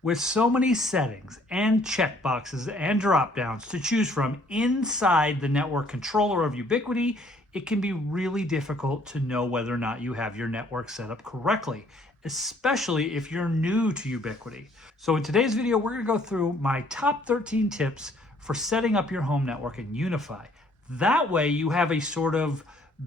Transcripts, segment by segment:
With so many settings and checkboxes and drop-downs to choose from inside the network controller of Ubiquiti, it can be really difficult to know whether or not you have your network set up correctly, especially if you're new to Ubiquiti. So in today's video, we're going to go through my top 13 tips for setting up your home network in Unifi. That way you have a sort of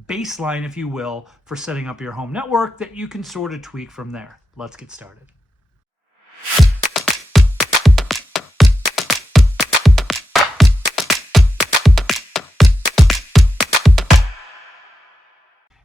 baseline, if you will, for setting up your home network that you can sort of tweak from there. Let's get started.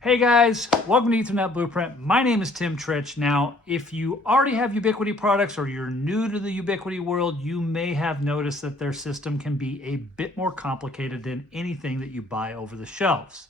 Hey guys, welcome to Ethernet Blueprint. My name is Tim Trich. Now, if you already have Ubiquiti products or you're new to the Ubiquiti world, you may have noticed that their system can be a bit more complicated than anything that you buy over the shelves.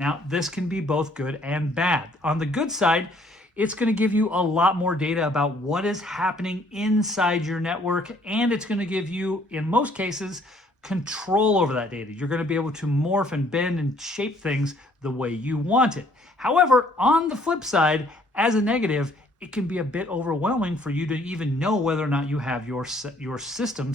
Now, this can be both good and bad. On the good side, it's going to give you a lot more data about what is happening inside your network, and it's going to give you, in most cases, control over that data. You're going to be able to morph and bend and shape things the way you want it. However, on the flip side, as a negative, it can be a bit overwhelming for you to even know whether or not you have your system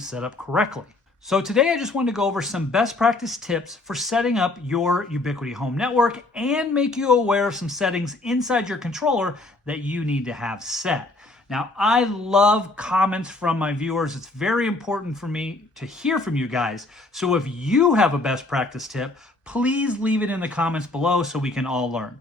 set up correctly. So today I just wanted to go over some best practice tips for setting up your Ubiquiti home network and make you aware of some settings inside your controller that you need to have set. Now, I love comments from my viewers. It's very important for me to hear from you guys. So if you have a best practice tip, please leave it in the comments below so we can all learn.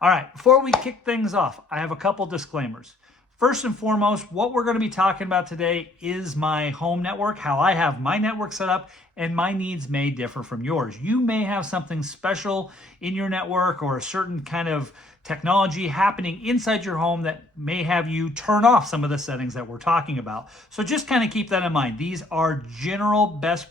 All right, before we kick things off, I have a couple disclaimers. First and foremost, what we're going to be talking about today is my home network, how I have my network set up, and my needs may differ from yours. You may have something special in your network or a certain kind of technology happening inside your home that may have you turn off some of the settings that we're talking about. So just kind of keep that in mind. These are general best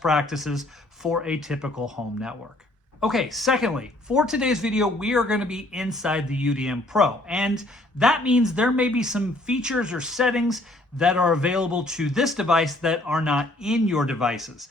practices for a typical home network. Okay, secondly, for today's video, we are going to be inside the UDM Pro, and that means there may be some features or settings that are available to this device that are not in your devices.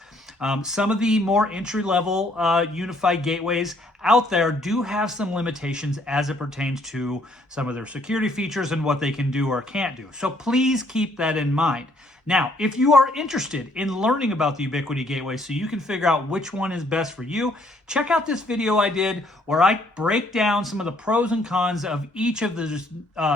Some of the more entry-level Unifi gateways out there do have some limitations as it pertains to some of their security features and what they can do or can't do. So please keep that in mind. Now, if you are interested in learning about the Ubiquiti gateway so you can figure out which one is best for you, check out this video I did where I break down some of the pros and cons of each of the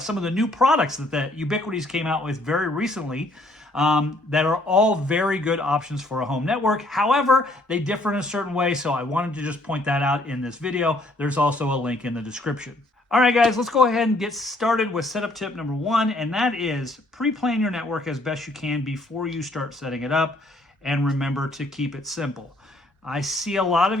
some of the new products that Ubiquiti's came out with very recently. That are all very good options for a home network. However, they differ in a certain way, so I wanted to just point that out in this video. There's also a link in the description. All right, guys, let's go ahead and get started with setup tip number one, and that is pre-plan your network as best you can before you start setting it up, and remember to keep it simple. I see a lot of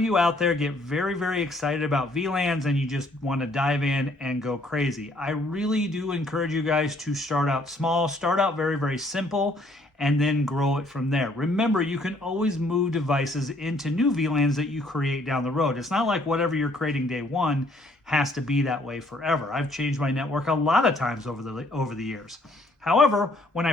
you out there get very, very excited about VLANs and you just want to dive in and go crazy. I really do encourage you guys to start out small, start out very, very simple, and then grow it from there. Remember, you can always move devices into new VLANs that you create down the road. It's not like whatever you're creating day one has to be that way forever. I've changed my network a lot of times over the years. However, when I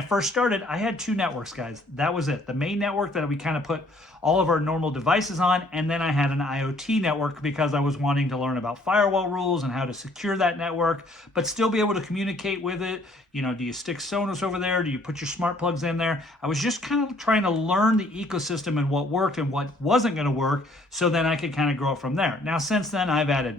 first started, I had two networks, guys. That was it. The main network that we kind of put all of our normal devices on, and then I had an IoT network because I was wanting to learn about firewall rules and how to secure that network, but still be able to communicate with it. You know, do you stick Sonos over there? Do you put your smart plugs in there? I was just kind of trying to learn the ecosystem and what worked and what wasn't going to work, so then I could kind of grow it from there. Now, since then, I've added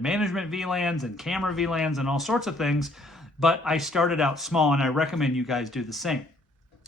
management VLANs and camera VLANs and all sorts of things, but I started out small, and I recommend you guys do the same.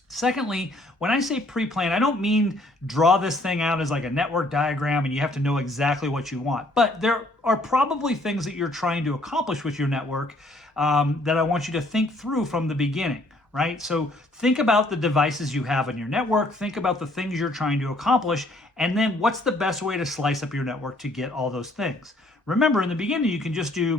Secondly, when I say pre-plan, I don't mean draw this thing out as like a network diagram and you have to know exactly what you want. But there are probably things that you're trying to accomplish with your network that I want you to think through from the beginning, right? So think about the devices you have on your network, think about the things you're trying to accomplish, and then what's the best way to slice up your network to get all those things. Remember, in the beginning, you can just do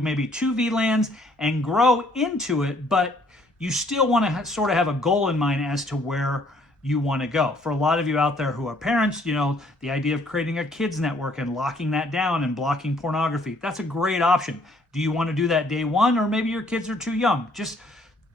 maybe 2 VLANs and grow into it, but you still want to sort of have a goal in mind as to where you want to go. For a lot of you out there who are parents, you know, the idea of creating a kids network and locking that down and blocking pornography, that's a great option. Do you want to do that day one, or maybe your kids are too young? Just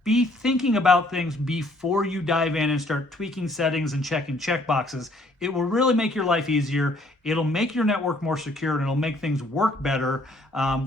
be thinking about things before you dive in and start tweaking settings and checking checkboxes. It will really make your life easier. It'll make your network more secure, and it'll make things work better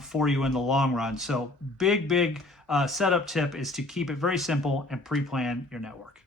for you in the long run. So big setup tip is to keep it very simple and pre-plan your network.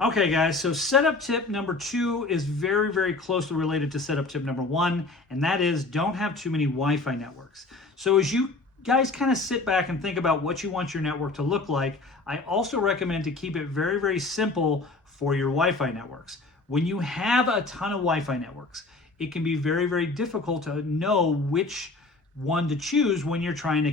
Okay, guys, so setup tip number 2 is very, very closely related to setup tip number 1, and that is don't have too many Wi-Fi networks. So as you guys kind of sit back and think about what you want your network to look like, I also recommend to keep it very, very simple for your Wi-Fi networks. When you have a ton of Wi-Fi networks, it can be very, very difficult to know which one to choose when you're trying to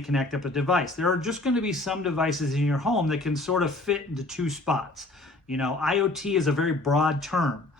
connect up a device. There are just going to be some devices in your home that can sort of fit into 2 spots. You know, IoT is a very broad term.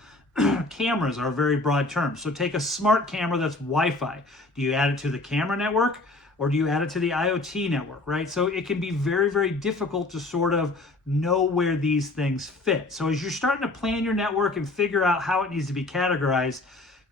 Cameras are a very broad term. So take a smart camera that's Wi-Fi. Do you add it to the camera network or do you add it to the IoT network, right? So it can be very, very difficult to sort of know where these things fit. So as you're starting to plan your network and figure out how it needs to be categorized,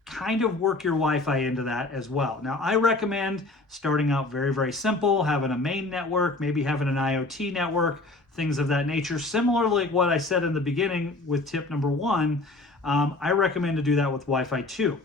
kind of work your Wi-Fi into that as well. Now, I recommend starting out very, very simple, having a main network, maybe having an IoT network, things of that nature. Similarly, what I said in the beginning with tip number 1, I recommend to do that with Wi-Fi 2.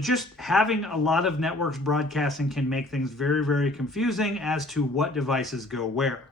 Just having a lot of networks broadcasting can make things very, very confusing as to what devices go where.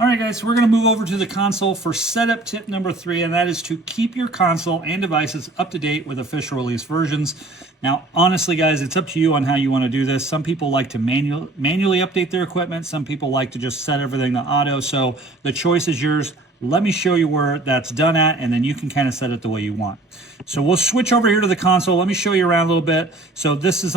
All right, guys, so we're going to move over to the console for setup tip number 3, and that is to keep your console and devices up to date with official release versions. Now, honestly, guys, it's up to you on how you want to do this. Some people like to manually update their equipment. Some people like to just set everything to auto. So the choice is yours. Let me show you where that's done at, and then you can kind of set it the way you want. So we'll switch over here to the console. Let me show you around a little bit. So this is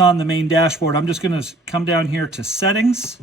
on the main dashboard. I'm just going to come down here to Settings.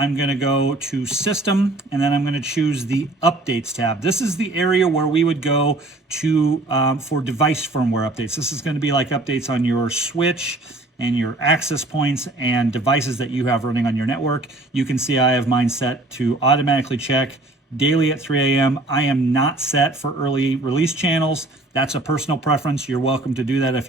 I'm going to go to System, and then I'm going to choose the Updates tab. This is the area where we would go to for device firmware updates. This is going to be like updates on your switch and your access points and devices that you have running on your network. You can see I have mine set to automatically check daily at 3 a.m. I am not set for early release channels. That's a personal preference. You're welcome to do that if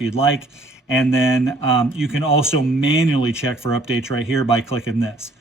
you'd like. And then you can also manually check for updates right here by clicking this.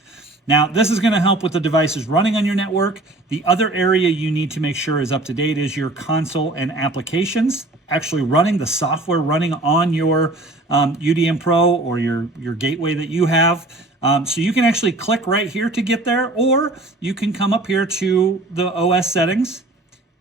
Now, this is going to help with the devices running on your network. The other area you need to make sure is up to date is your console and applications actually running, the software running on your UDM Pro or your gateway that you have. So you can actually click right here to get there, or you can come up here to the OS settings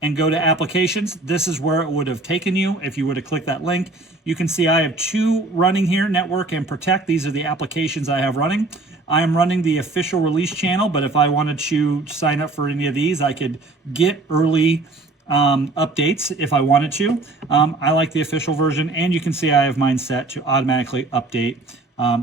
and go to applications. This is where it would have taken you if you would have clicked that link. You can see I have 2 running here, Network and Protect. These are the applications I have running. I am running the official release channel, but if I wanted to sign up for any of these, I could get early updates if I wanted to. I like the official version, and you can see I have mine set to automatically update,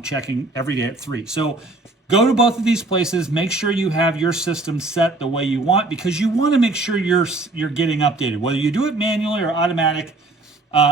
checking every day at 3. So go to both of these places. Make sure you have your system set the way you want, because you want to make sure you're getting updated. Whether you do it manually or automatic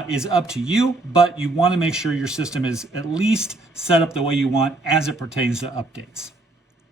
is up to you, but you want to make sure your system is at least set up the way you want as it pertains to updates.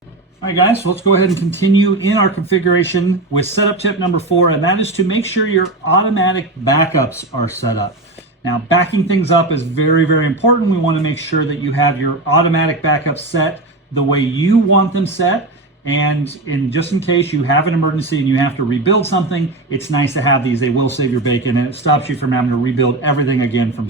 All right, guys, so let's go ahead and continue in our configuration with setup tip number 4, and that is to make sure your automatic backups are set up. Now, backing things up is very, very important. We want to make sure that you have your automatic backups set the way you want them set. And just in case you have an emergency and you have to rebuild something, it's nice to have these. They will save your bacon, and it stops you from having to rebuild everything again from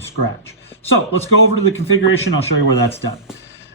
scratch. So let's go over to the configuration. I'll show you where that's done.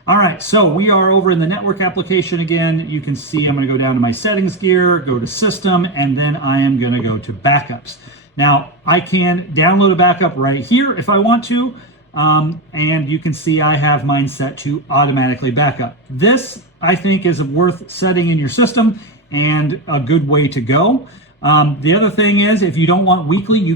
All right, so we are over in the network application again. You can see I'm going to go down to my settings gear, go to system, and then I am going to go to backups. Now, I can download a backup right here if I want to, and you can see I have mine set to automatically backup. This, I think, is worth setting in your system and a good way to go. The other thing is, if you don't want weekly, you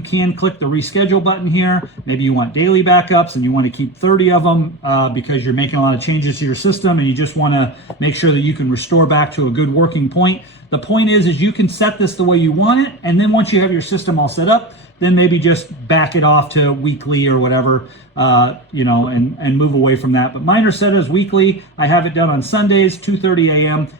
can click the reschedule button here. Maybe you want daily backups and you want to keep 30 of them because you're making a lot of changes to your system and you just want to make sure that you can restore back to a good working point. The point is you can set this the way you want it, and then once you have your system all set up, then maybe just back it off to weekly or whatever, and move away from that. But mine are set as weekly. I have it done on Sundays, 2:30 a.m.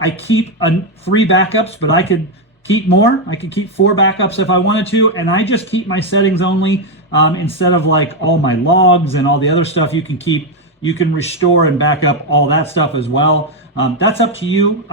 I keep 3 backups, but I could keep more. I could keep 4 backups if I wanted to, and I just keep my settings only instead of like all my logs and all the other stuff. You can restore and back up all that stuff as well. That's up to you.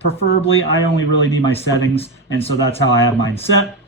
Preferably, I only really need my settings, and so that's how I have mine set.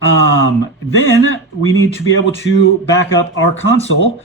Then we need to be able to back up our console.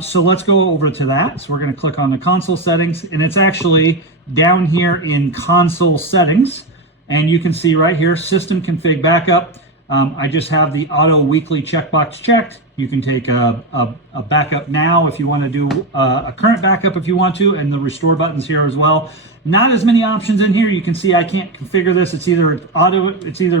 So let's go over to that. So we're going to click on the console settings, and it's actually down here in console settings. And you can see right here, system config backup. I just have the auto weekly checkbox checked. You can take a backup now if you want to do a current backup if you want to, and the restore button's here as well. Not as many options in here. You can see I can't configure this. It's either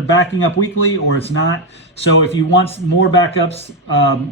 backing up weekly or it's not. So if you want more backups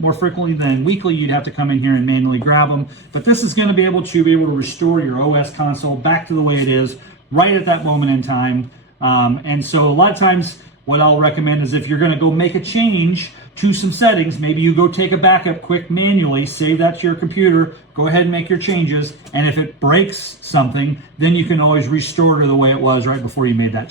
more frequently than weekly, you'd have to come in here and manually grab them. But this is going to be able to restore your OS console back to the way it is right at that moment in time. And so a lot of times what I'll recommend is if you're going to go make a change to some settings, maybe you go take a backup quick manually, save that to your computer, go ahead and make your changes, and if it breaks something, then you can always restore to the way it was right before you made that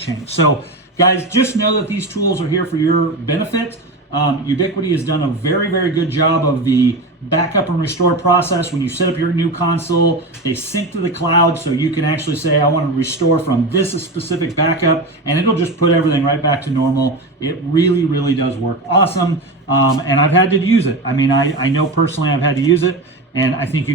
change. So guys, just know that these tools are here for your benefit. Ubiquiti has done a very, very good job of the backup and restore process. When you set up your new console, they sync to the cloud, so you can actually say, I want to restore from this specific backup, and it'll just put everything right back to normal. It really, really does work awesome, and I've had to use it. I mean, I know personally I've had to use it, and I think you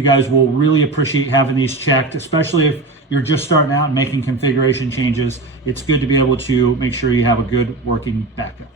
guys will really appreciate having these checked, especially if you're just starting out and making configuration changes. It's good to be able to make sure you have a good working backup.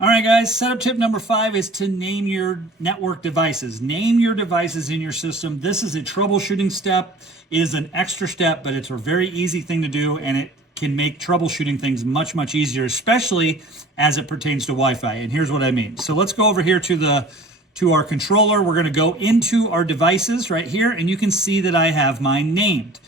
All right, guys, setup tip number 5 is to name your network devices. Name your devices in your system. This is a troubleshooting step. It is an extra step, but it's a very easy thing to do, and it can make troubleshooting things much, much easier, especially as it pertains to Wi-Fi. And here's what I mean. So let's go over here to our controller. We're going to go into our devices right here, and you can see that I have mine named.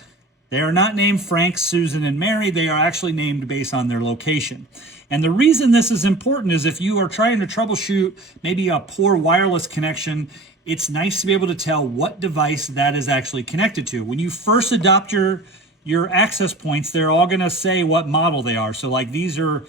They are not named Frank, Susan, and Mary. They are actually named based on their location. And the reason this is important is if you are trying to troubleshoot maybe a poor wireless connection, it's nice to be able to tell what device that is actually connected to. When you first adopt your access points, they're all going to say what model they are. So like these are,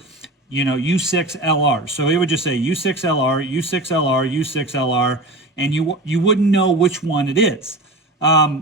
U6LR. So it would just say U6LR, U6LR, U6LR, and you wouldn't know which one it is.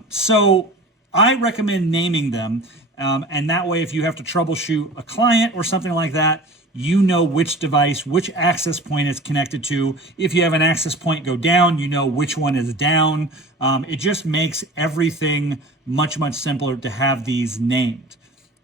So I recommend naming them, and that way if you have to troubleshoot a client or something like that, you know which device, which access point it's connected to. If you have an access point go down, you know which one is down. It just makes everything much, much simpler to have these named.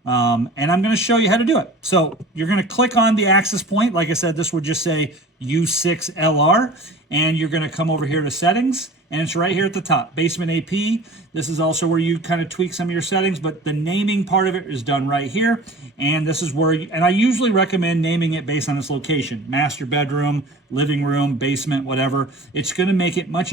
And I'm going to show you how to do it. So you're going to click on the access point. Like I said, this would just say U6LR, and you're going to come over here to settings, and it's right here at the top, basement AP. This is also where you kind of tweak some of your settings, but the naming part of it is done right here. And this is where, and I usually recommend naming it based on its location, master bedroom, living room, basement, whatever. It's going to make it much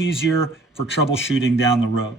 easier for troubleshooting down the road.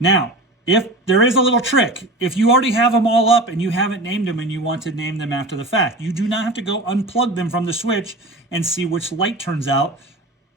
Now, if there is a little trick, if you already have them all up and you haven't named them and you want to name them after the fact, you do not have to go unplug them from the switch and see which light turns out.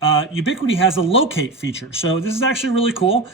Ubiquiti has a locate feature. So this is actually really cool.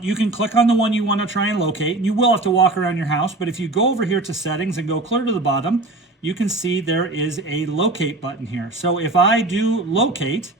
You can click on the one you want to try and locate, and you will have to walk around your house, but if you go over here to settings and go clear to the bottom, you can see there is a locate button here. So if I do locate,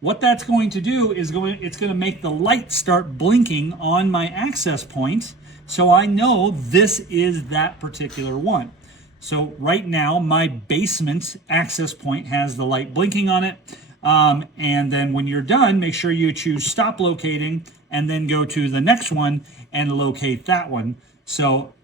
what that's going to do is it's going to make the light start blinking on my access point, so I know this is that particular one. So right now, my basement access point has the light blinking on it. And then when you're done, make sure you choose stop locating and then go to the next one and locate that one. So,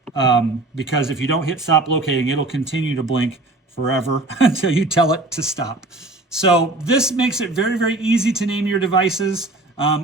because if you don't hit stop locating, it'll continue to blink forever until you tell it to stop. So this makes it very, very easy to name your devices.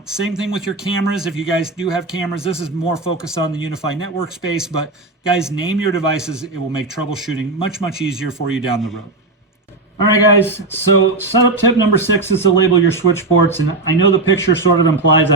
Same thing with your cameras. If you guys do have cameras, this is more focused on the Unifi network space, but guys, name your devices. It will make troubleshooting much, much easier for you down the road. All right, guys, so setup tip number 6 is to label your switch ports. And I know the picture sort of implies,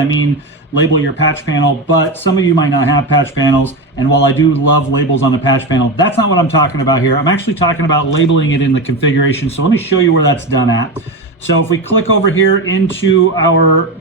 label your patch panel, but some of you might not have patch panels. And while I do love labels on the patch panel, that's not what I'm talking about here. I'm actually talking about labeling it in the configuration. So let me show you where that's done at. So if we click over here into our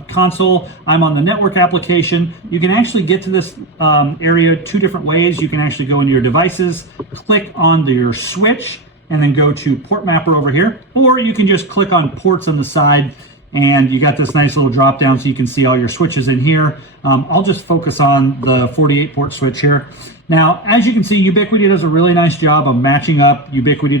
console, I'm on the network application. You can actually get to this area 2 different ways. You can actually go into your devices, click on your switch, and then go to port mapper over here, or you can just click on ports on the side and you got this nice little drop down so you can see all your switches in here. I'll just focus on the 48 port switch here. Now, as you can see, Ubiquiti does a really nice job of matching up Ubiquiti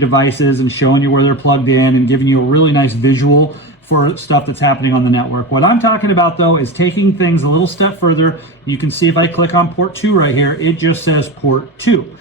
devices and showing you where they're plugged in and giving you a really nice visual for stuff that's happening on the network. What I'm talking about though is taking things a little step further. You can see if I click on port 2 right here, it just says port 2.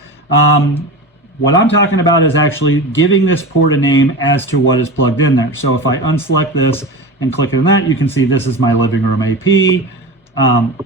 What I'm talking about is actually giving this port a name as to what is plugged in there. So if I unselect this and click on that, you can see this is my living room AP.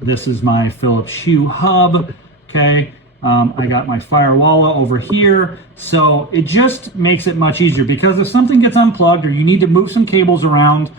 This is my Philips Hue hub. Okay. I got my firewall over here. So it just makes it much easier, because if something gets unplugged or you need to move some cables around,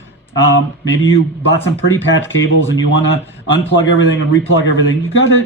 maybe you bought some pretty patch cables and you want to unplug everything and replug everything,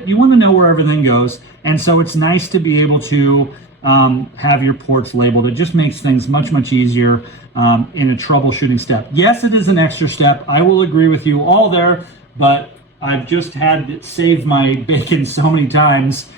you want to know where everything goes. And so it's nice to be able to have your ports labeled. It just makes things much easier in a troubleshooting step. Yes, it is an extra step. I will agree with you all there, but I've just had it save my bacon so many times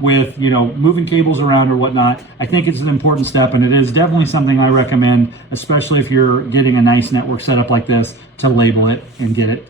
with, you know, moving cables around or whatnot. I think it's an important step, and it is definitely something I recommend, especially if you're getting a nice network setup like this, to label it and get it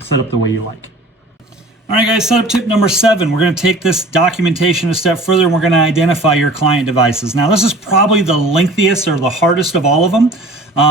set up the way you like. All right, guys, setup tip number 7. We're going to take this documentation a step further, and we're going to identify your client devices. Now, this is probably the lengthiest or the hardest of all of them,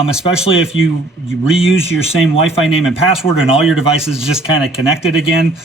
especially if you reuse your same Wi-Fi name and password and all your devices just kind of connected again.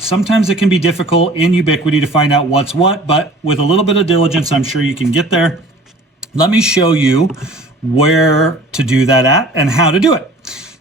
Sometimes it can be difficult in Ubiquiti to find out what's what, but with a little bit of diligence, I'm sure you can get there. Let me show you where to do that at and how to do it.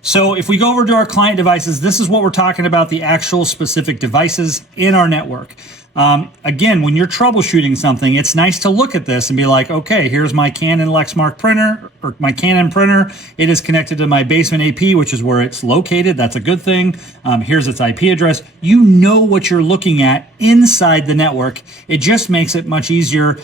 So if we go over to our client devices, this is what we're talking about, the actual specific devices in our network. Again, when you're troubleshooting something, it's nice to look at this and be like, okay, here's my Canon Lexmark printer, or my Canon printer. It is connected to my basement AP, which is where it's located. That's a good thing. Here's its IP address. You know what you're looking at inside the network. It just makes it much easier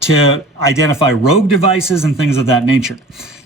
to identify rogue devices and things of that nature.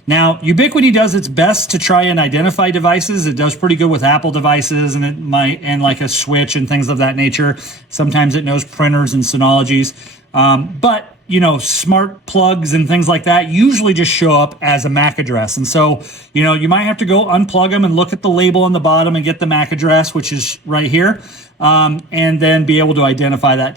Now, Ubiquiti does its best to try and identify devices. It does pretty good with Apple devices and like a switch and things of that nature. Sometimes it knows printers and Synologies. But, you know, smart plugs and things like that usually just show up as a MAC address. And so, you know, you might have to go unplug them and look at the label on the bottom and get the MAC address, which is right here, and then be able to identify that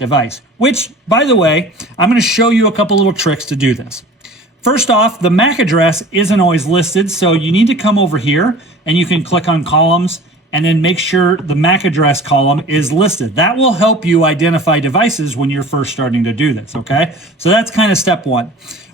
device. Which, by the way, I'm going to show you a couple little tricks to do this. First off, the MAC address isn't always listed, so you need to come over here and you can click on columns and then make sure the MAC address column is listed. That will help you identify devices when you're first starting to do this, okay? So that's kind of step 1.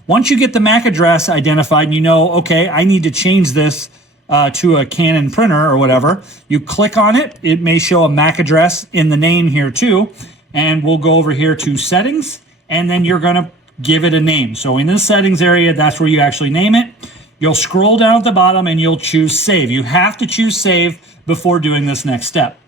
Once you get the MAC address identified and you know, okay, I need to change this to a Canon printer or whatever, you click on it. It may show a MAC address in the name here too, and we'll go over here to settings, and then you're gonna give it a name. So in the settings area, that's where you actually name it. You'll scroll down at the bottom and you'll choose save. You have to choose save before doing this next step.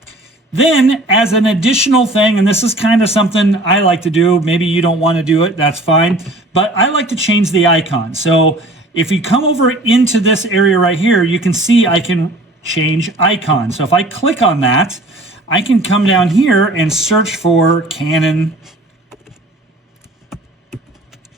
Then, as an additional thing, and this is kind of something I like to do, maybe you don't want to do it, that's fine, but I like to change the icon. So if you come over into this area right here, you can see I can change icon. So if I click on that, I can come down here and search for Canon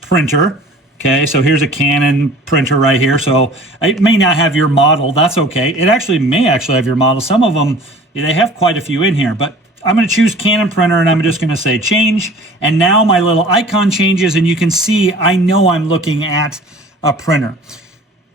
printer. Okay, so here's a Canon printer right here. So it may not have your model. That's okay. It may actually have your model. Some of them, they have quite a few in here, but I'm going to choose Canon printer and I'm just going to say change. And now my little icon changes and you can see I know I'm looking at a printer.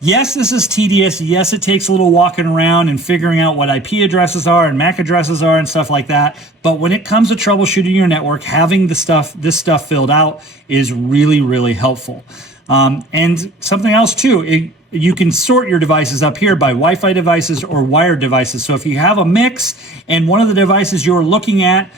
Yes, this is tedious. Yes, it takes a little walking around and figuring out what IP addresses are and MAC addresses are and stuff like that. But when it comes to troubleshooting your network, having this stuff filled out is really, really helpful. And something else too, you can sort your devices up here by Wi-Fi devices or wired devices. So if you have a mix and one of the devices you're looking at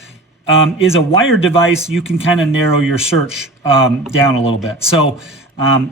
is a wired device, you can kind of narrow your search down a little bit. So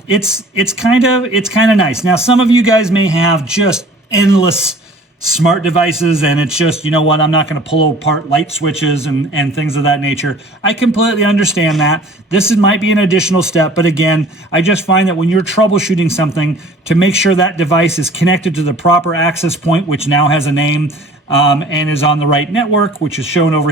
it's kind of nice. Now, some of you guys may have just endless smart devices and it's just, you know what, I'm not going to pull apart light switches and things of that nature. I completely understand that. This might be an additional step, but again, I just find that when you're troubleshooting something, to make sure that device is connected to the proper access point, which now has a name, and is on the right network, which is shown over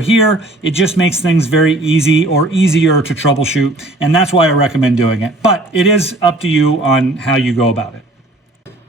here, it just makes things very easy or easier to troubleshoot, and that's why I recommend doing it. But it is up to you on how you go about it.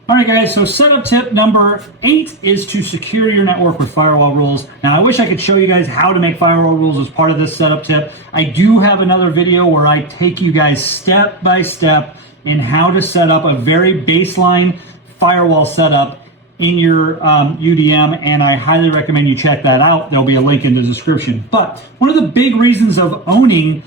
All right, guys, so setup tip number 8 is to secure your network with firewall rules. Now, I wish I could show you guys how to make firewall rules as part of this setup tip. I do have another video where I take you guys step by step in how to set up a very baseline firewall setup in your UDM, and I highly recommend you check that out. There'll be a link in the description. But one of the big reasons of owning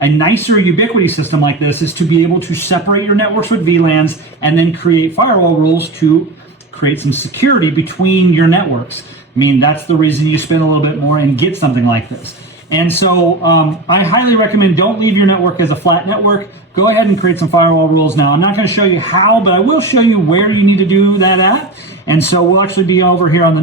a nicer Ubiquiti system like this is to be able to separate your networks with VLANs and then create firewall rules to create some security between your networks. I mean, that's the reason you spend a little bit more and get something like this. And so I highly recommend don't leave your network as a flat network. Go ahead and create some firewall rules. Now, I'm not going to show you how, but I will show you where you need to do that at. And so we'll actually be over here on the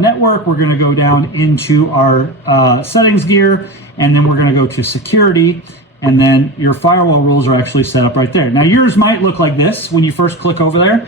network. We're going to go down into our settings gear, and then we're going to go to security, and then your firewall rules are actually set up right there. Now, yours might look like this when you first click over there.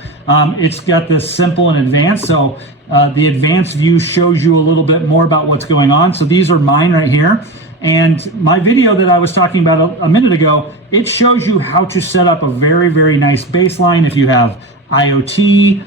It's got this simple and advanced. So the advanced view shows you a little bit more about what's going on. So these are mine right here. And my video that I was talking about a minute ago, it shows you how to set up a very, very nice baseline. If you have IoT,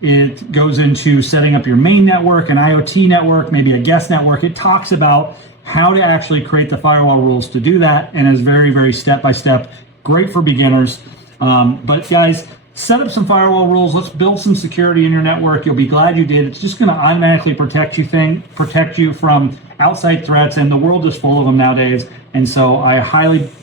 it goes into setting up your main network, an IoT network, maybe a guest network. It talks about how to actually create the firewall rules to do that, and is very, very step-by-step, great for beginners. But guys, set up some firewall rules. Let's build some security in your network. You'll be glad you did. It's just going to automatically protect you from outside threats, and the world is full of them nowadays. And so I highly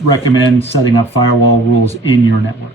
recommend setting up firewall rules in your network.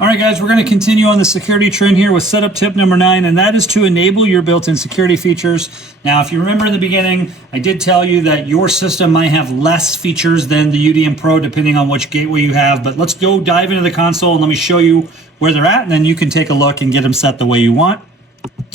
All right, guys, we're going to continue on the security trend here with setup tip number 9, and that is to enable your built-in security features. Now, if you remember in the beginning, I did tell you that your system might have less features than the UDM Pro, depending on which gateway you have. But let's go dive into the console and let me show you where they're at, and then you can take a look and get them set the way you want.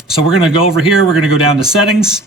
So we're going to go over here. We're going to go down to settings.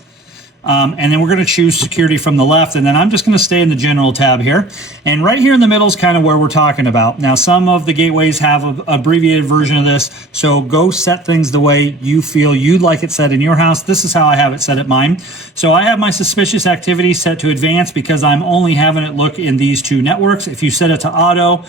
And then we're going to choose security from the left, and then I'm just going to stay in the general tab here. And right here in the middle is kind of where we're talking about. Now, some of the gateways have an abbreviated version of this, so go set things the way you feel you'd like it set in your house. This is how I have it set at mine. So I have my suspicious activity set to advanced because I'm only having it look in these two networks. If you set it to auto,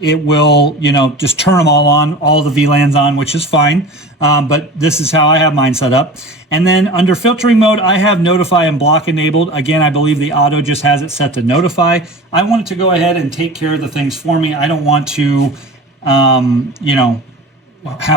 it will, just turn them all on, all the VLANs on, which is fine. But this is how I have mine set up. And then under filtering mode, I have notify and block enabled. Again, I believe the auto just has it set to notify. I want it to go ahead and take care of the things for me. I don't want to, have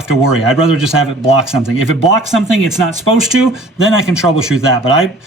to worry. I'd rather just have it block something. If it blocks something it's not supposed to, then I can troubleshoot that. But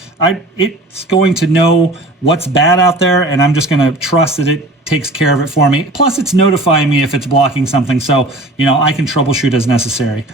it's going to know what's bad out there, and I'm just going to trust that it takes care of it for me. Plus, it's notifying me if it's blocking something, so I can troubleshoot as necessary.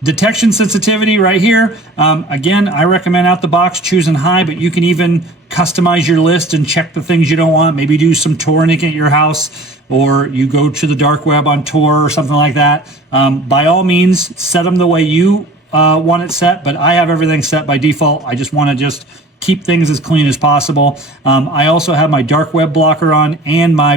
Detection sensitivity right here. Again, I recommend out the box choosing high, but you can even customize your list and check the things you don't want. Maybe do some Tor-ing at your house, or you go to the dark web on Tor or something like that. By all means, set them the way you want it set, but I have everything set by default. I just want to keep things as clean as possible. I also have my dark web blocker on and my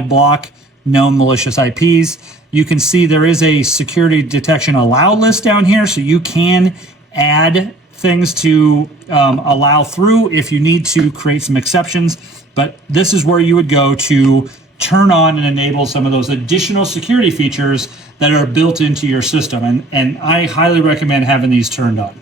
block known malicious IPs. You can see there is a security detection allow list down here, so you can add things to allow through if you need to create some exceptions. But this is where you would go to turn on and enable some of those additional security features that are built into your system. And I highly recommend having these turned on.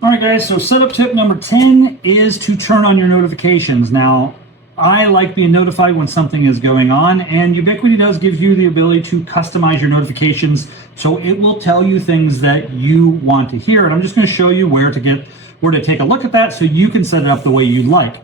All right, guys, so setup tip number 10 is to turn on your notifications. Now, I like being notified when something is going on, and Ubiquiti does give you the ability to customize your notifications, so it will tell you things that you want to hear. And I'm just going to show you where to take a look at that so you can set it up the way you like.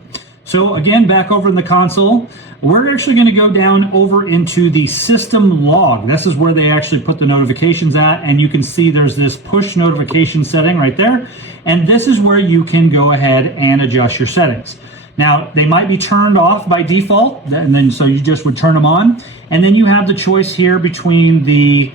So again, back over in the console, we're actually going to go down over into the system log. This is where they actually put the notifications at, and you can see there's this push notification setting right there, and this is where you can go ahead and adjust your settings. Now, they might be turned off by default, and then so you just would turn them on. And then you have the choice here between the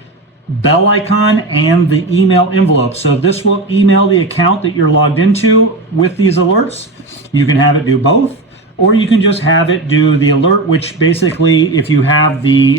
bell icon and the email envelope. So this will email the account that you're logged into with these alerts. You can have it do both, or you can just have it do the alert, which basically, if you have the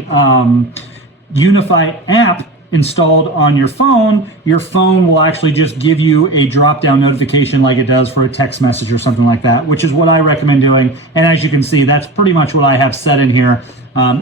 Unifi app installed on your phone will actually just give you a drop-down notification like it does for a text message or something like that, which is what I recommend doing. And as you can see, that's pretty much what I have set in here,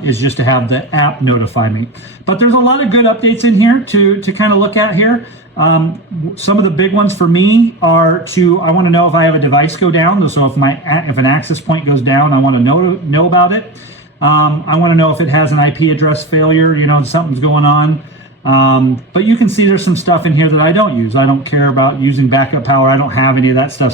is just to have the app notify me. But there's a lot of good updates in here to kind of look at here. Some of the big ones for me are I want to know if I have a device go down. So if an access point goes down, I want to know about it. I want to know if it has an IP address failure, something's going on. But you can see there's some stuff in here that I don't use. I don't care about using backup power. I don't have any of that stuff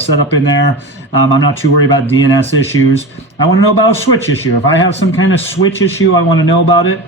set up in there. I'm not too worried about DNS issues. I want to know about a switch issue. If I have some kind of switch issue, I want to know about it.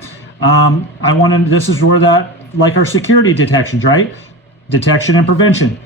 This is where that, like our security detections, right? Detection and prevention.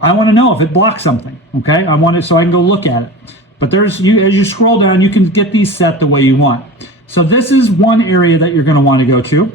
I want to know if it blocks something, okay? I want it so I can go look at it. But as you scroll down, you can get these set the way you want. So this is one area that you're going to want to go to.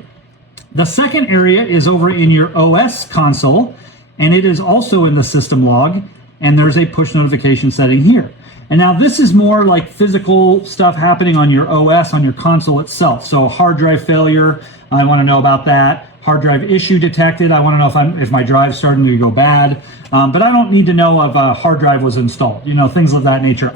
The second area is over in your OS console, and it is also in the system log, and there's a push notification setting here. And now this is more like physical stuff happening on your OS, on your console itself. So hard drive failure, I want to know about that. Hard drive issue detected, I want to know if my drive's starting to go bad. But I don't need to know if a hard drive was installed, things of that nature.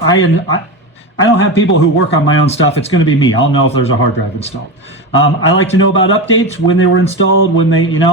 I don't have people who work on my own stuff. It's going to be me. I'll know if there's a hard drive installed. I like to know about updates, when they were installed,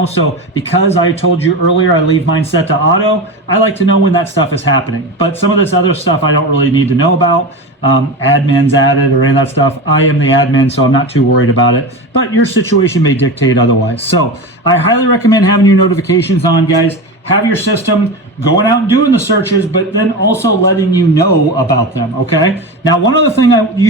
so because I told you earlier I leave mine set to auto, I like to know when that stuff is happening. But some of this other stuff I don't really need to know about. Admins added or any of that stuff. I am the admin, so I'm not too worried about it. But your situation may dictate otherwise. So I highly recommend having your notifications on, guys. Have your system going out and doing the searches, but then also letting you know about them, okay? Now, one other thing you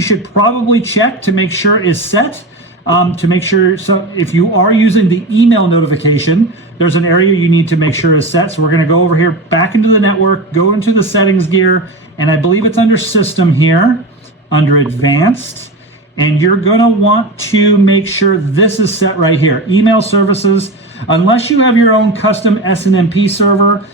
should probably check to make sure is set, to make sure, so if you are using the email notification, there's an area you need to make sure is set. So we're gonna go over here, back into the network, go into the settings gear, and I believe it's under system here, under advanced, and you're gonna want to make sure this is set right here, email services. Unless you have your own custom SNMP server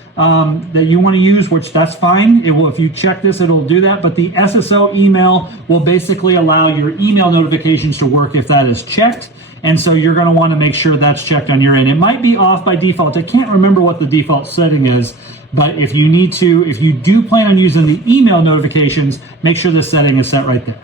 that you want to use, which that's fine. If you check this, it'll do that. But the SSO email will basically allow your email notifications to work if that is checked. And so you're going to want to make sure that's checked on your end. It might be off by default. I can't remember what the default setting is, but if you do plan on using the email notifications, make sure the setting is set right there.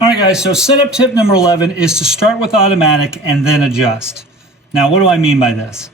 All right, guys, so setup tip number 11 is to start with automatic and then adjust. Now, what do I mean by this?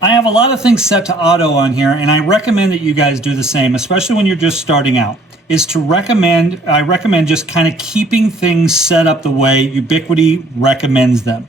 I have a lot of things set to auto on here, and I recommend that you guys do the same, especially when you're just starting out, I recommend just kind of keeping things set up the way Ubiquiti recommends them.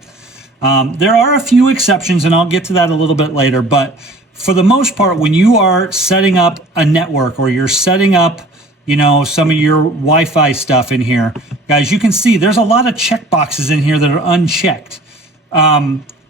There are a few exceptions, and I'll get to that a little bit later, but for the most part, when you are setting up a network or you're setting up some of your Wi-Fi stuff in here, guys, you can see there's a lot of checkboxes in here that are unchecked.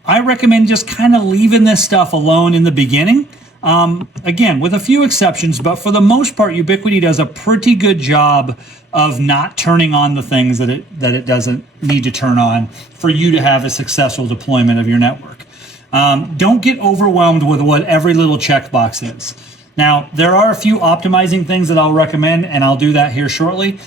I recommend just kind of leaving this stuff alone in the beginning. Again, with a few exceptions, but for the most part, Ubiquiti does a pretty good job of not turning on the things that it doesn't need to turn on for you to have a successful deployment of your network. Don't get overwhelmed with what every little checkbox is. Now, there are a few optimizing things that I'll recommend, and I'll do that here shortly.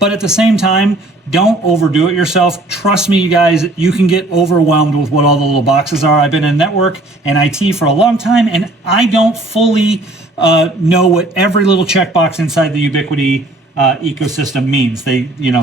But at the same time, don't overdo it yourself. Trust me, you guys, you can get overwhelmed with what all the little boxes are. I've been in network and IT for a long time, and I don't fully know what every little checkbox inside the Ubiquiti ecosystem means.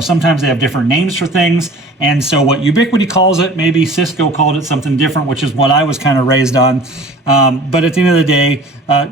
Sometimes they have different names for things, and so what Ubiquiti calls it, maybe Cisco called it something different, which is what I was kind of raised on. But at the end of the day,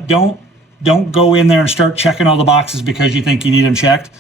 don't go in there and start checking all the boxes because you think you need them checked.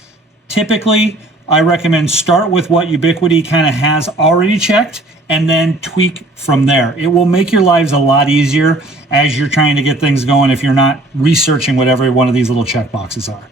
Typically, I recommend start with what Ubiquiti kind of has already checked and then tweak from there. It will make your lives a lot easier as you're trying to get things going if you're not researching what every one of these little check boxes are.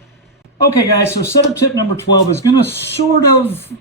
Okay, guys, so setup tip number 12 is going to sort of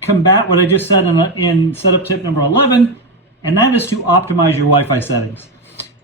combat what I just said in setup tip number 11, and that is to optimize your Wi-Fi settings.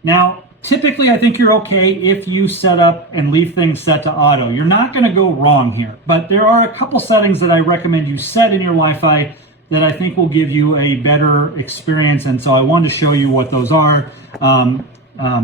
Now, typically, I think you're okay if you set up and leave things set to auto. You're not going to go wrong here, but there are a couple settings that I recommend you set in your Wi-Fi that I think will give you a better experience, and so I wanted to show you what those are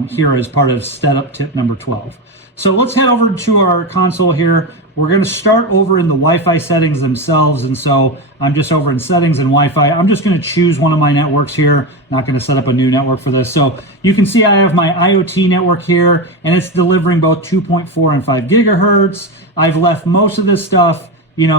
here as part of setup tip number 12. So let's head over to our console here. We're going to start over in the Wi-Fi settings themselves, and so I'm just over in settings and Wi-Fi. I'm just going to choose one of my networks here. Not going to set up a new network for this. So you can see I have my IoT network here, and it's delivering both 2.4 and 5 gigahertz. I've left most of this stuff,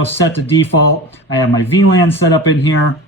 set to default. I have my VLAN set up in here.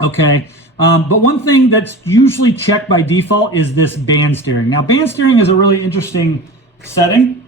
Okay. But one thing that's usually checked by default is this band steering. Now, band steering is a really interesting setting,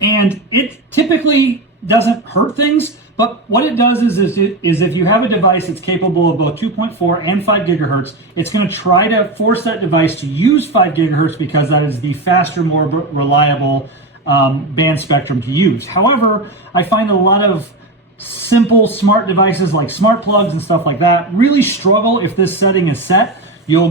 and it typically doesn't hurt things, But what it does is if you have a device that's capable of both 2.4 and 5 gigahertz, it's going to try to force that device to use 5 gigahertz because that is the faster, more reliable band spectrum to use. However, I find a lot of simple smart devices like smart plugs and stuff like that really struggle if this setting is set. You'll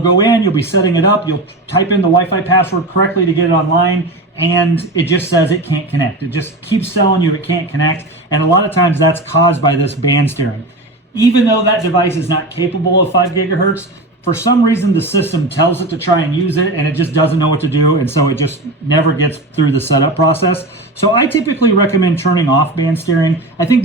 go in, you'll be setting it up, you'll type in the Wi-Fi password correctly to get it online, and it just says it can't connect. It just keeps telling you it can't connect, and a lot of times that's caused by this band steering. Even though that device is not capable of 5 gigahertz, for some reason the system tells it to try and use it, and it just doesn't know what to do, and so it just never gets through the setup process. So I typically recommend turning off band steering. I think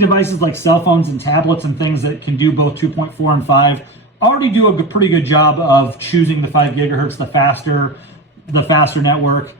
devices like cell phones and tablets and things that can do both 2.4 and 5 already do a pretty good job of choosing the 5 gigahertz, the faster network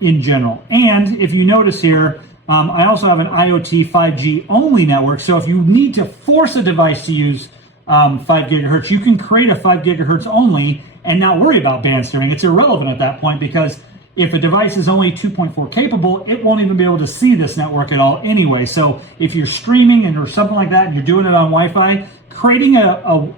in general. And if you notice here, I also have an IoT 5G only network. So if you need to force a device to use 5 gigahertz, you can create a 5 gigahertz only and not worry about band steering. It's irrelevant at that point because if a device is only 2.4 capable, it won't even be able to see this network at all anyway. So if you're streaming or something like that and you're doing it on Wi-Fi, creating a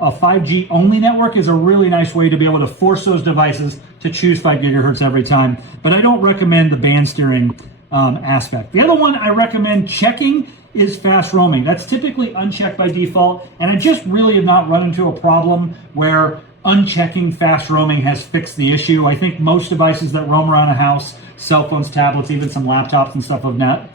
5G only network is a really nice way to be able to force those devices to choose 5 gigahertz every time. But I don't recommend the band steering aspect. The other one I recommend checking is fast roaming. That's typically unchecked by default, and I just really have not run into a problem where unchecking fast roaming has fixed the issue. I think most devices that roam around a house, cell phones, tablets, even some laptops and stuff of that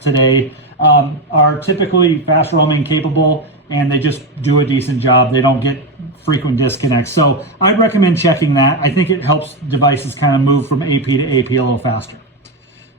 today, are typically fast roaming capable, and they just do a decent job. They don't get frequent disconnects. So I'd recommend checking that. I think it helps devices kind of move from AP to AP a little faster.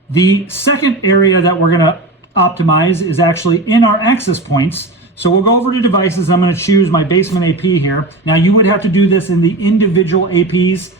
The second area that we're going to optimize is actually in our access points. So we'll go over to devices. I'm going to choose my basement AP here. Now you would have to do this in the individual APs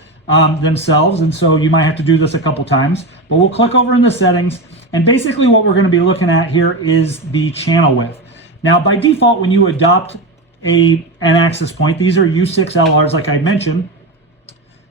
themselves, and so you might have to do this a couple times. But we'll click over in the settings, and basically what we're going to be looking at here is the channel width. Now by default, when you adopt an access point, these are U6LRs like I mentioned,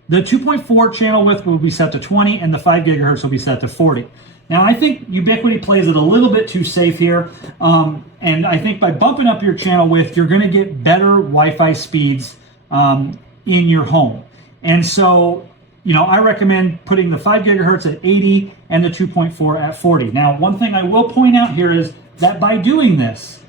the 2.4 channel width will be set to 20 and the 5 gigahertz will be set to 40. Now I think Ubiquiti plays it a little bit too safe here, and I think by bumping up your channel width, you're going to get better Wi-Fi speeds in your home. And so, you know, I recommend putting the 5 gigahertz at 80 and the 2.4 at 40. Now, one thing I will point out here is that by doing this,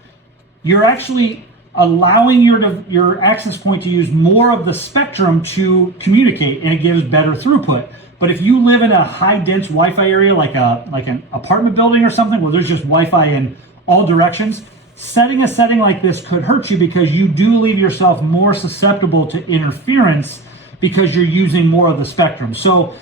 you're actually allowing your access point to use more of the spectrum to communicate, and it gives better throughput. But if you live in a high dense Wi-Fi area like an apartment building or something where there's just Wi-Fi in all directions, setting a setting like this could hurt you because you do leave yourself more susceptible to interference because you're using more of the spectrum. So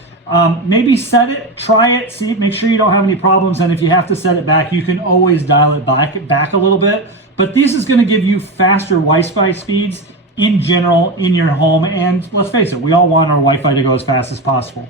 maybe set it, try it, see, make sure you don't have any problems, and if you have to set it back, you can always dial it back a little bit. But this is going to give you faster Wi-Fi speeds in general in your home, and let's face it, we all want our Wi-Fi to go as fast as possible.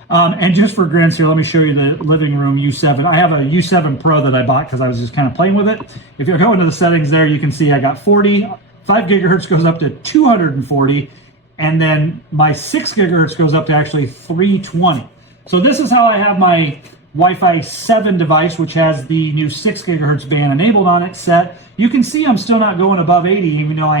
And just for grins here, let me show you the living room U7. I have a U7 Pro that I bought because I was just kind of playing with it. If you go into the settings there, you can see I got 40, 5 gigahertz goes up to 240, and then my 6 gigahertz goes up to actually 320. So this is how I have my Wi-Fi 7 device, which has the new 6 gigahertz band enabled on it, set. You can see I'm still not going above 80, even though I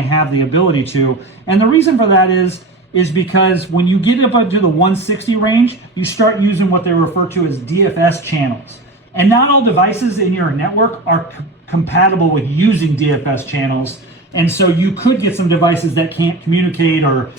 have the ability to. And the reason for that is because when you get up into the 160 range, you start using what they refer to as DFS channels. And not all devices in your network are compatible with using DFS channels. And so you could get some devices that can't communicate or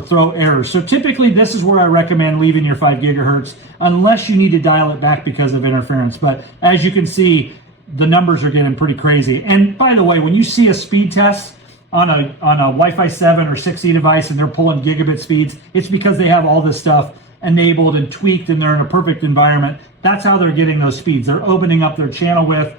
throw errors. So typically this is where I recommend leaving your 5 gigahertz unless you need to dial it back because of interference. But as you can see, the numbers are getting pretty crazy. And by the way, when you see a speed test on a Wi-Fi 7 or 6E device and they're pulling gigabit speeds, it's because they have all this stuff enabled and tweaked and they're in a perfect environment. That's how they're getting those speeds. They're opening up their channel width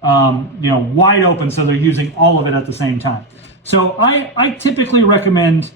wide open, so they're using all of it at the same time. So I typically recommend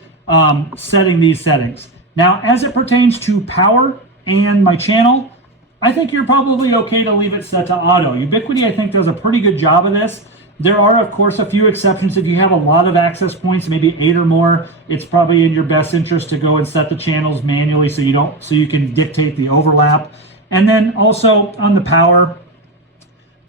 setting these settings. Now, as it pertains to power and my channel, I think you're probably okay to leave it set to auto. Ubiquiti, I think, does a pretty good job of this. There are, of course, a few exceptions. If you have a lot of access points, maybe 8 or more, it's probably in your best interest to go and set the channels manually so you can dictate the overlap. And then also on the power,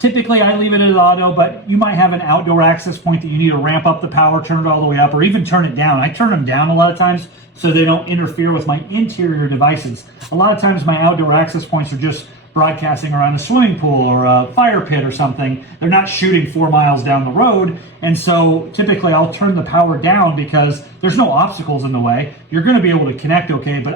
Typically, I leave it at auto, but you might have an outdoor access point that you need to ramp up the power, turn it all the way up, or even turn it down. I turn them down a lot of times so they don't interfere with my interior devices. A lot of times my outdoor access points are just broadcasting around a swimming pool or a fire pit or something. They're not shooting 4 miles down the road. And so typically I'll turn the power down because there's no obstacles in the way. You're going to be able to connect okay, but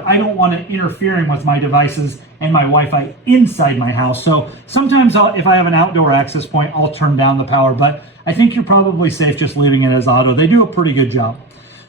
I don't want it interfering with my devices and my Wi-Fi inside my house. So sometimes if I have an outdoor access point, I'll turn down the power, but I think you're probably safe just leaving it as auto. They do a pretty good job.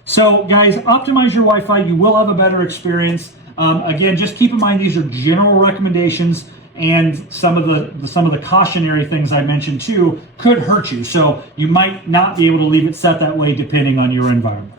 So guys, optimize your Wi-Fi. You will have a better experience. Again, just keep in mind these are general recommendations, and some of the cautionary things I mentioned too could hurt you. So you might not be able to leave it set that way depending on your environment.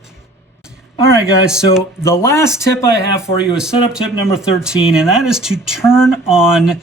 All right, guys, so the last tip I have for you is setup tip number 13, and that is to turn on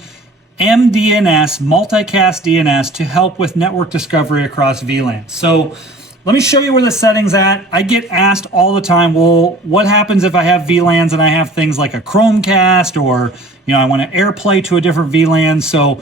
MDNS, multicast DNS, to help with network discovery across VLANs. So let me show you where the setting's at. I get asked all the time, well, what happens if I have VLANs and I have things like a Chromecast, or I want to AirPlay to a different VLAN? So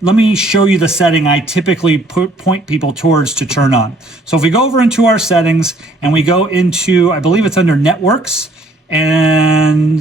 let me show you the setting I typically point people towards to turn on. So if we go over into our settings and we go into, I believe it's under networks, and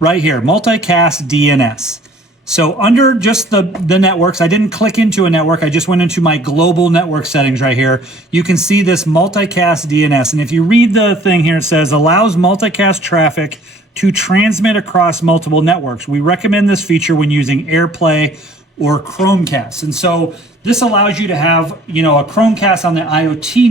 right here, multicast DNS. So under just the networks, I didn't click into a network. I just went into my global network settings right here. You can see this multicast DNS. And if you read the thing here, it says allows multicast traffic to transmit across multiple networks. We recommend this feature when using AirPlay or Chromecast. And so this allows you to have, a Chromecast on the IoT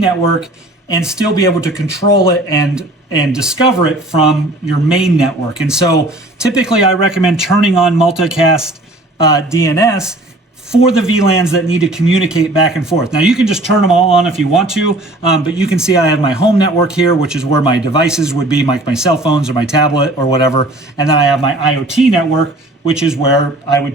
network and still be able to control it and discover it from your main network. And so typically I recommend turning on multicast DNS for the VLANs that need to communicate back and forth. Now you can just turn them all on if you want to, but you can see I have my home network here, which is where my devices would be, my cell phones or my tablet or whatever. And then I have my IoT network, which is where I would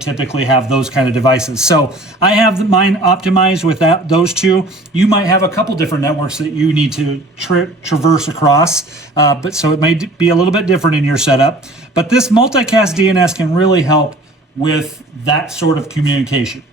typically have those kind of devices. So I have mine optimized with those two. You might have a couple different networks that you need to traverse across, but so it may be a little bit different in your setup. But this multicast DNS can really help with that sort of communication.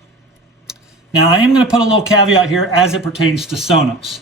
Now I am going to put a little caveat here as it pertains to Sonos.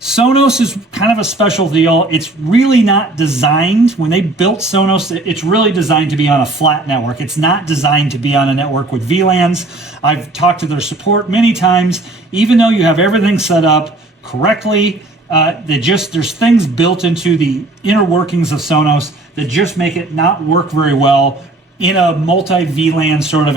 Sonos is kind of a special deal. It's really not designed, when they built Sonos, it's really designed to be on a flat network. It's not designed to be on a network with VLANs. I've talked to their support many times. Even though you have everything set up correctly, there's things built into the inner workings of Sonos that just make it not work very well in a multi-VLAN sort of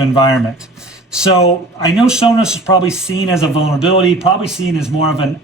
environment. So I know Sonos is probably seen as a vulnerability, probably seen as more of an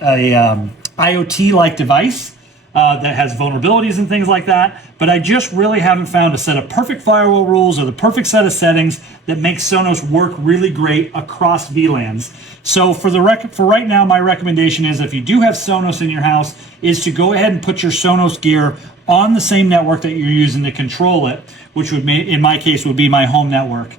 IoT-like device that has vulnerabilities and things like that, but I just really haven't found a set of perfect firewall rules or the perfect set of settings that makes Sonos work really great across VLANs. So for right now, my recommendation is, if you do have Sonos in your house, is to go ahead and put your Sonos gear on the same network that you're using to control it, which would, in my case, would be my home network.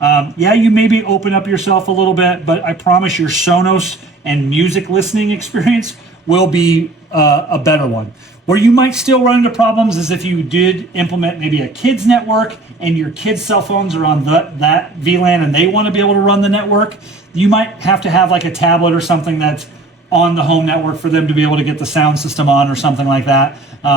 Yeah, you maybe open up yourself a little bit, but I promise your Sonos and music listening experience will be a better one. Where you might still run into problems is if you did implement maybe a kids network and your kids' cell phones are on that VLAN and they want to be able to run the network, you might have to have like a tablet or something that's on the home network for them to be able to get the sound system on or something like that.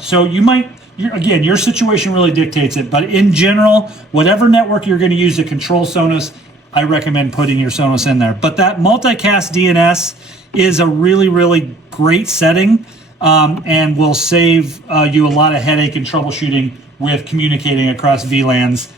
So you might, again, your situation really dictates it, but in general, whatever network you're going to use to control Sonos, I recommend putting your Sonos in there. But that multicast DNS is a really, really great setting, and will save you a lot of headache and troubleshooting with communicating across VLANs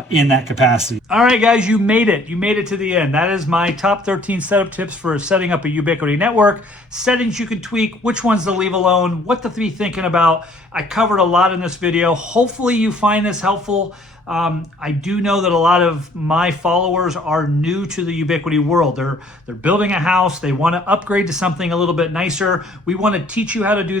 in that capacity. All right, guys, you made it. You made it to the end. That is my top 13 setup tips for setting up a Ubiquiti network. Settings you can tweak, which ones to leave alone, what to be thinking about. I covered a lot in this video. Hopefully you find this helpful. I do know that a lot of my followers are new to the Ubiquiti world. They're building a house. They want to upgrade to something a little bit nicer. We want to teach you how to do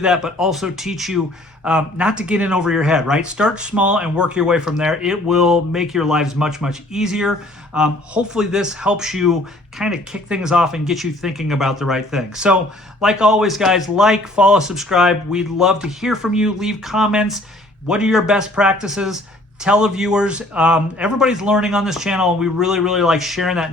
that, but also teach you not to get in over your head, right? Start small and work your way from there. It will make your lives much, much easier. Hopefully this helps you kind of kick things off and get you thinking about the right thing. So like always, guys, like, follow, subscribe. We'd love to hear from you. Leave comments. What are your best practices? tell the viewers. Everybody's learning on this channel, and we really, really like sharing that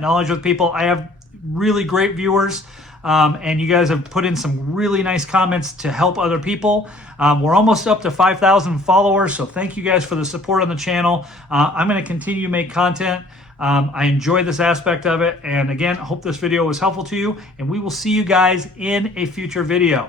knowledge with people. I have really great viewers, and you guys have put in some really nice comments to help other people. We're almost up to 5,000 followers, so thank you guys for the support on the channel. I'm going to continue to make content. I enjoy this aspect of it, and again, I hope this video was helpful to you, and we will see you guys in a future video.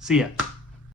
See ya.